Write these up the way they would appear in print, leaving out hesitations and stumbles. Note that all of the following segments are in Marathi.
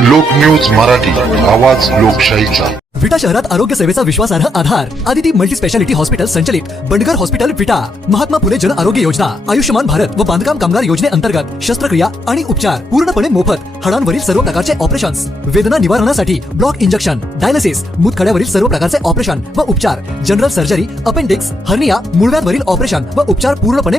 लोक न्यूज मराठी, आवाज लोकशाहीचा। विटा शहरात आरोग्य सेवेचा विश्वासार्ह आधार आदिती मल्टी स्पेशालिटी हॉस्पिटल संचलित बंडगर हॉस्पिटल विटा, महात्मा फुले जन आरोग्य योजना, आयुष्यमान भारत व बांधकाम कामगार योजनेअंतर्गत शस्त्रक्रिया आणि उपचार पूर्णपणे मोफत, हाडांवरील सर्व प्रकारचे ऑपरेशन्स, वेदना निवारणासाठी ब्लॉक इंजेक्शन, डायलिसिस, मूतखड्यावरील सर्व प्रकारचे ऑपरेशन व उपचार, जनरल सर्जरी, अपेंडिक्स, हर्निया, मूळव्याधवरील ऑपरेशन व उपचार पूर्णपणे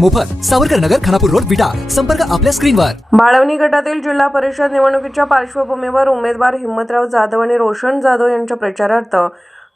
मोफत। सावरकर नगर, खानापूर रोड, विटा। संपर्क आपल्या स्क्रीनवर। बाळवणी गटातील जिल्हा परिषद निवडणुकीच्या पार्श्वभूमीवर उमेदवार हिम्मतराव जाधव आणि रोशन जाधव यांच्या प्रचारार्थ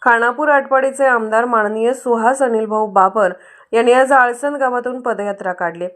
खानापूर आटपाडीचे आमदार माननीय सुहास अनिलभाऊ बाबर यांनी आज आळसंद गावातून पदयात्रा काढली।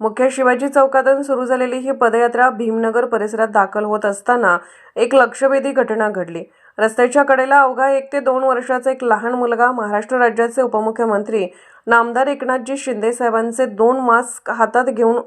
मुख्य शिवाजी चौकातून सुरू झालेली ही पदयात्रा भीमनगर परिसरात दाखल होत असताना एक लक्षवेधी घटना घडली। रस्त्याच्या कडेला अवघा 1 ते 2 वर्षाचा एक लहान मुलगा महाराष्ट्र राज्याचे उपमुख्यमंत्री नामदार एकनाथजी शिंदे साहेबांचे 2 मास्क हातात घेऊन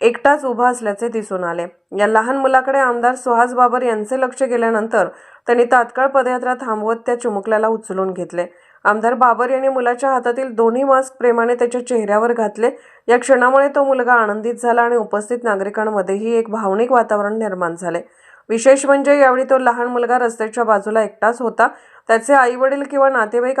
एकटाच उभा असल्याचे दिसून आले। या लहान मुलाकडे आमदार सुहास बाबर यांचे लक्ष गेल्यानंतर त्यांनी तात्काळ पदयात्रा थांबवत त्या चिमुकल्याला उचलून घेतले। आमदार बाबर यांनी मुलाच्या हातातील दोन्ही मास्क प्रेमाने त्याच्या चेहऱ्यावर घातले। या क्षणामुळे तो मुलगा आनंदित झाला आणि उपस्थित नागरिकांमध्येही एक भावनिक वातावरण निर्माण झाले। विशेष म्हणजे यावेळी तो लहान मुलगा रस्त्याच्या बाजूला एकटाच होता। त्याचे आई-वडील किंवा नातेवाईक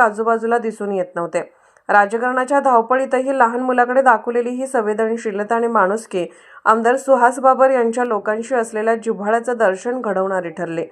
आजूबाजूला दिसून येत नव्हते। राजकारणाच्या धावपळीतही लहान मुलाकडे दाखवलेली ही संवेदनशीलता आणि माणुसकी आमदार सुहास बाबर यांच्या लोकांशी असलेल्या जिव्हाळ्याचं दर्शन घडवणारी ठरली।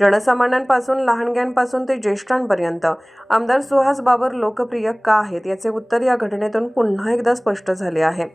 जनसामान्यांपासून लहानग्यांपासून ते ज्येष्ठांपर्यंत आमदार सुहास बाबर लोकप्रिय का आहेत याचे उत्तर या घटनेतून पुन्हा एकदा स्पष्ट झाले आहे।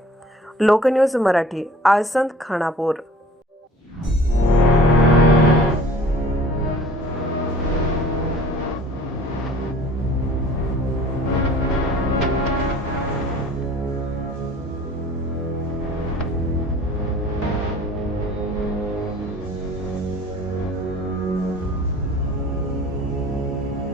लोक न्यूज मराठी, आळसंद, खानापूर।